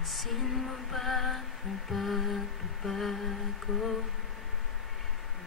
Pansin mo ba ang pagbabago?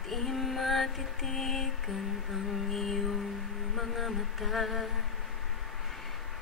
Di matitigan ang iyong mga mata.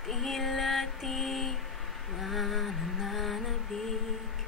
Tila di na nananabik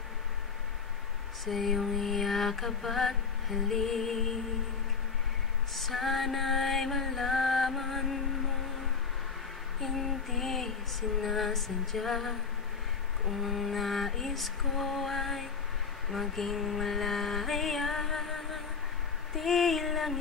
sa iyong yakap at halik. Sana'y malaman mo, hindi sinasadya. Kung ang nais ko ay maging malaya, di lang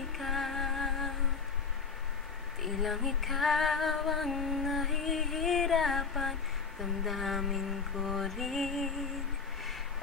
ikaw ang nahihirapan. Damdamin ko rin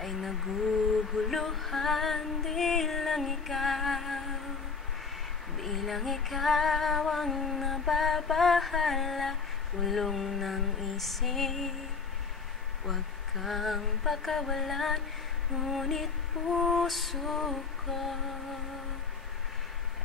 ay naguguluhan. Di lang ikaw ang nababahala. Ulong ng isip, huwag kang pakawalan. Ngunit puso ko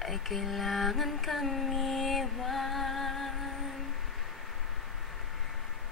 ay kailangan kang iwan.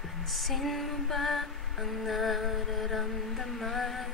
Pansin mo ba ang nararamdaman?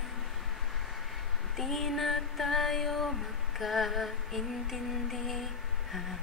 Di na tayo magkaintindihan.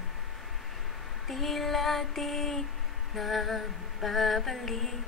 Tila di na babalik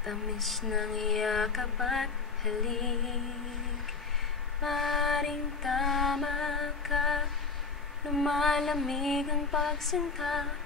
tamis ng yakap at halik. Maring tama ka, lumalamig ang pagsinta.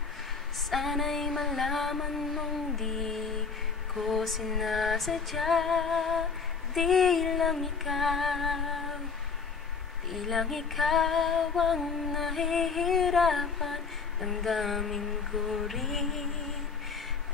Sana'y malaman mong di ko sinasadya. Di lang ikaw ang nahihirapan. Damdamin ko rin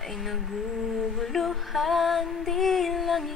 ay naguguluhan. Di lang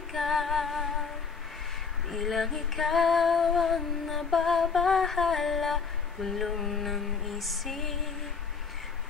ikaw ang nababahala. Gulong ng isip,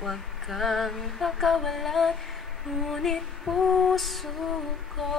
huwag kang pakawalan. Ngunit puso ko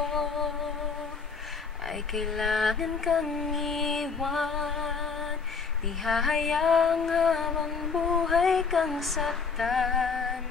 ay kailangan kang iwan. Di hahayaang habang buhay kang saktan.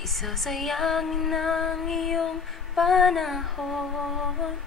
Isasayangin ang iyong panahon.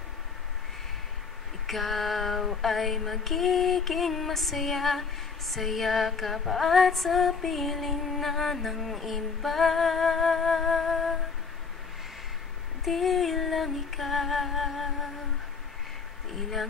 Ikaw ay magiging masaya sa yakap at sa piling na ng iba. Di lang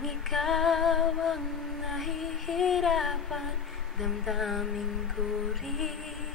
ikaw ang nahihirapan. Damdamin ko rin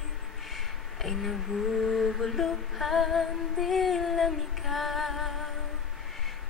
ay naguguluhan.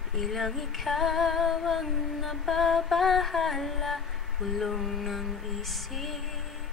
Di lang ikaw ang nababahala. Ulong ng isip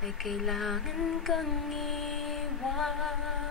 ay kailangan kang iwan.